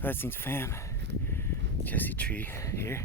Blessings, fam. Jesse Tree here.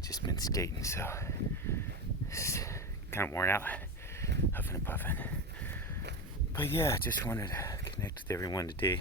Just been skating, so it's kind of worn out, huffing and puffing. But yeah, just wanted to connect with everyone today,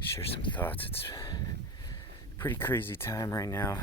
share some thoughts. It's a pretty crazy time right now.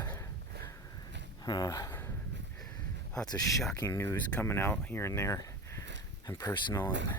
Lots of shocking news coming out here and there, in personal and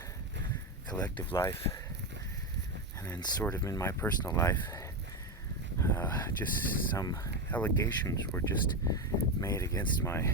collective life, and then sort of in my personal life. Just some allegations were just made against my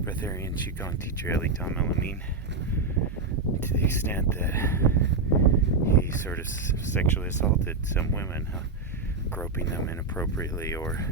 breatharian Qigong teacher, Elitom el Amin, to the extent that he sort of sexually assaulted some women, groping them inappropriately or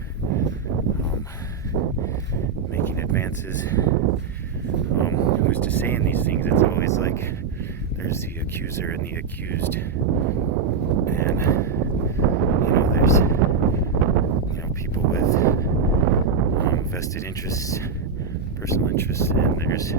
making advances. Who's to say in these things? It's always like there's the accuser and the accused, and there's people with vested interests, personal interests, and there's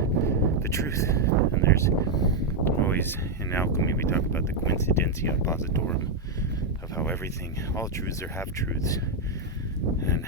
the truth, and there's always, in alchemy we talk about the coincidentia positorum of how all truths are half-truths, and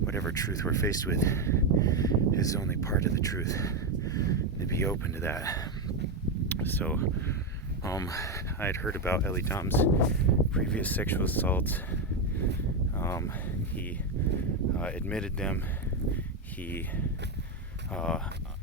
whatever truth we're faced with is only part of the truth. To be open to that. So I had heard about Elitom's previous sexual assaults. He admitted them. He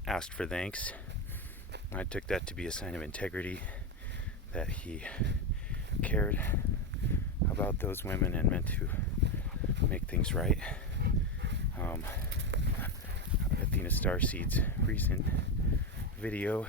asked for thanks. I took that to be a sign of integrity, that he cared about those women and meant to make things right. Athena Starseed's recent video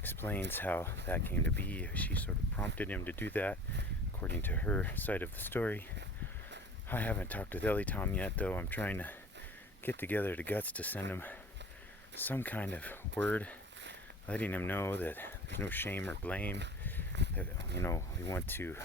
explains how that came to be. She sort of prompted him to do that, according to her side of the story. I haven't talked with Elitom yet, though. I'm trying to get together the guts to send him some kind of word, letting him know that there's no shame or blame, that we want to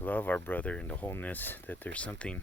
love our brother into wholeness, that there's something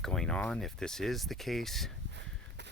going on if this is the case,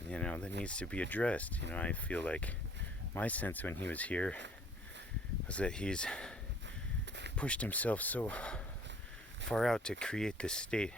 that needs to be addressed. I feel like my sense when he was here was that he's pushed himself so far out to create this state,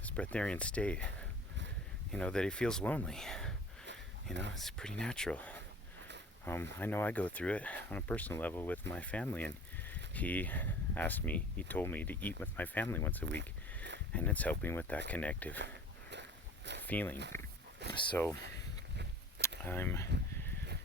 this breatharian state, that he feels lonely. It's pretty natural. I know I go through it on a personal level with my family, and he told me to eat with my family once a week, and it's helping with that connective feeling. So I'm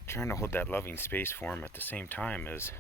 trying to hold that loving space for him at the same time as,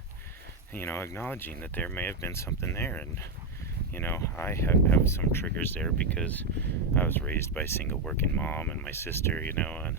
acknowledging that there may have been something there. And, I have some triggers there because I was raised by a single working mom, and my sister, and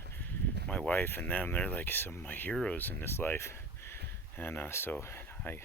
my wife and them, they're like some of my heroes in this life. And so I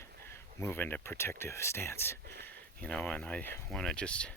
move into protective stance, and I want to just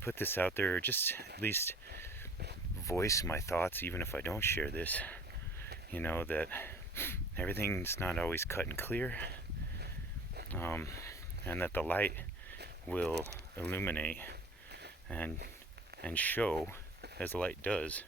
put this out there, or just at least voice my thoughts, even if I don't share this, that everything's not always cut and clear, and that the light will illuminate and show, as the light does,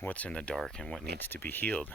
what's in the dark and what needs to be healed.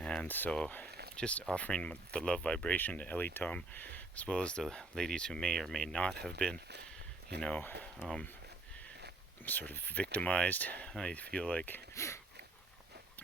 And so just offering the love vibration to Elitom, as well as the ladies who may or may not have been sort of victimized. I feel like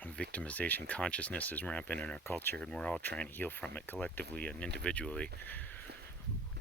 victimization consciousness is rampant in our culture, and we're all trying to heal from it collectively and individually,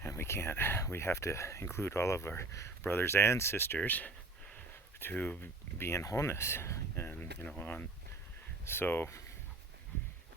and we can't. We have to include all of our brothers and sisters to be in wholeness, and so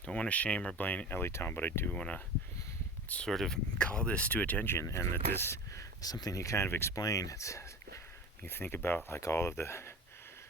don't want to shame or blame Elitom, but I do want to sort of call this to attention, and that this is something he kind of explained. You think about like all of the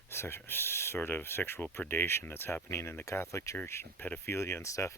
sort of sexual predation that's happening in the Catholic Church and pedophilia and stuff.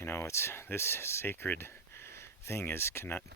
It's this sacred thing is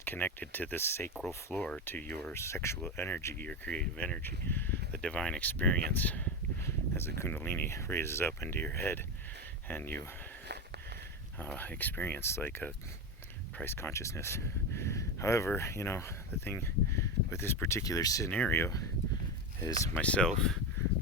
connected to this sacral floor, to your sexual energy, your creative energy, the divine experience, as the Kundalini raises up into your head, and you experience like a Christ consciousness. However, the thing with this particular scenario is myself,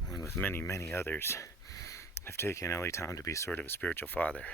along with many, many others, have taken Elitom to be sort of a spiritual father,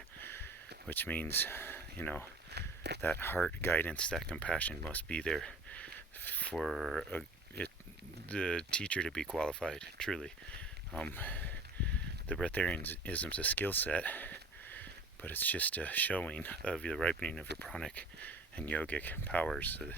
which means, that heart guidance, that compassion must be there for the teacher to be qualified, truly. The breatharianism's a skill set, but it's just a showing of the ripening of your pranic and yogic powers, the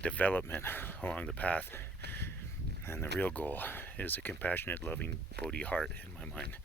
development along the path. And the real goal is a compassionate, loving, Bodhi heart in my mind.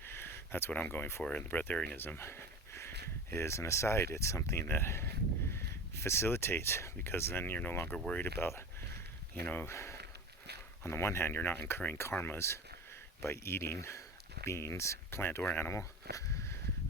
That's what I'm going for. And the breatharianism is an aside. It's something that facilitates, because then you're no longer worried about, on the one hand, you're not incurring karmas by eating beings, plant or animal.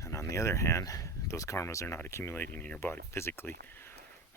And on the other hand, those karmas are not accumulating in your body physically,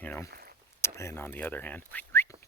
And on the other hand,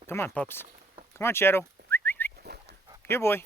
come on, pups. Come on, Shadow. Here, boy.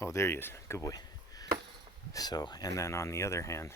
Oh, there he is. Good boy. So, and then on the other hand,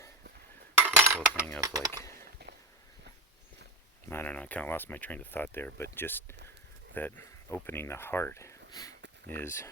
this whole thing of I don't know, I kind of lost my train of thought there, but just that opening the heart is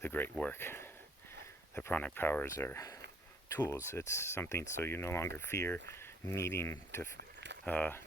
the great work. The pranic powers are tools. It's something so you no longer fear needing to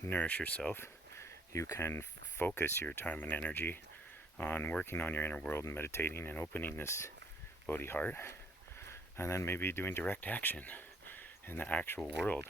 nourish yourself. You can focus your time and energy on working on your inner world and meditating and opening this Bodhi heart, and then maybe doing direct action in the actual world,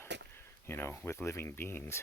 with living beings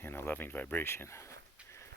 in a loving vibration.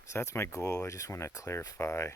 So that's my goal. I just want to clarify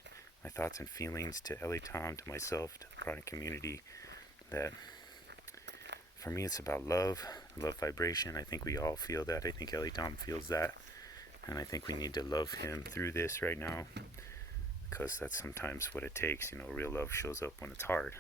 my thoughts and feelings to Elitom, to myself, to the pranic community, that for me it's about love vibration. I think we all feel that. I think Elitom feels that. And I think we need to love him through this right now, because that's sometimes what it takes. Real love shows up when it's hard,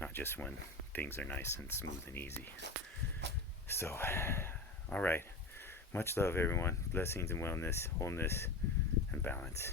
not just when things are nice and smooth and easy. So, all right. Much love, everyone. Blessings and wellness, wholeness, and balance.